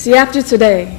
See, after today,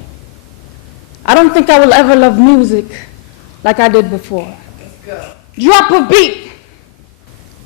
I don't think I will ever love music like I did before. Let's go. Drop a beat.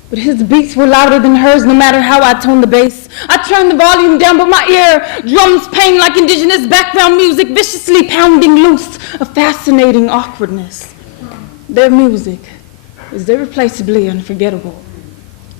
But his beats were louder than hers no matter how I toned the bass. I turned the volume down, but my ear drums pain like indigenous background music, viciously pounding loose a fascinating awkwardness. Their music is irreplaceably unforgettable.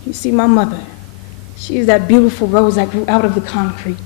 You see, my mother, she is that beautiful rose that grew out of the concrete,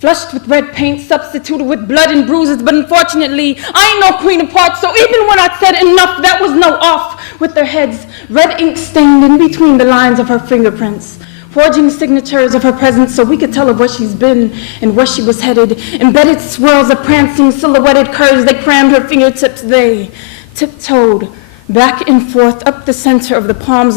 flushed with red paint, substituted with blood and bruises, but unfortunately, I ain't no queen of hearts, so even when I said enough, that was no off, with their heads red ink stained in between the lines of her fingerprints, forging signatures of her presence so we could tell of where she's been and where she was headed. Embedded swirls of prancing, silhouetted curves, they crammed her fingertips, they tiptoed back and forth up the center of the palms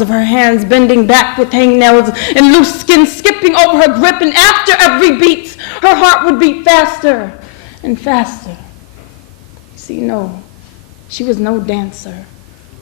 of her hands, bending back with hangnails and loose skin, skipping over her grip, and after every beat, her heart would beat faster and faster. See, no, she was no dancer.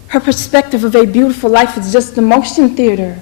Her perspective of a beautiful life is just the motion theater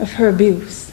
of her abuse,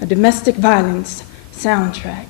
a domestic violence soundtrack.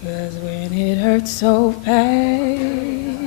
'Cause when it hurts so bad,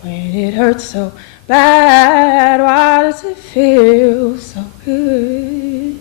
when it hurts so bad, why does it feel so good?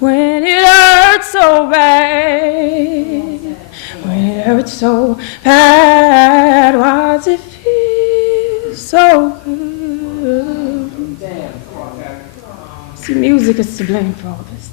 When it hurts so bad, when it hurts so bad, why does it feel so good? See, music is to blame for all this.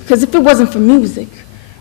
Because if it wasn't for music,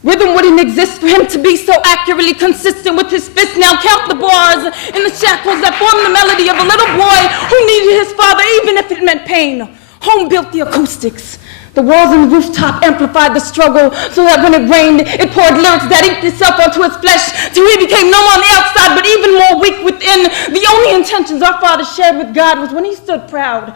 rhythm wouldn't exist for him to be so accurately consistent with his fist. Now count the bars and the shackles that form the melody of a little boy who needed his father, even if it meant pain. Home built the acoustics. The walls and the rooftop amplified the struggle so that when it rained, it poured lyrics that inked itself onto his flesh till he became numb on the outside but even more weak within. The only intentions our father shared with God was when he stood proud,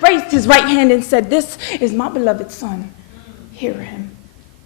raised his right hand and said, "This is my beloved son. Hear him."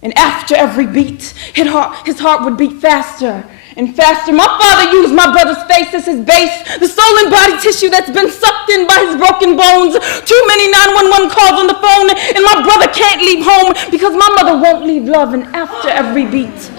And after every beat, his heart would beat faster and faster. My father used my brother's face as his base, the soul and body tissue that's been sucked in by his broken bones. Too many 911 calls on the phone, and my brother can't leave home because my mother won't leave love. And after every beat,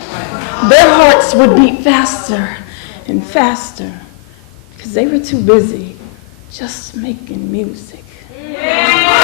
their hearts would beat faster and faster because they were too busy just making music. Yeah.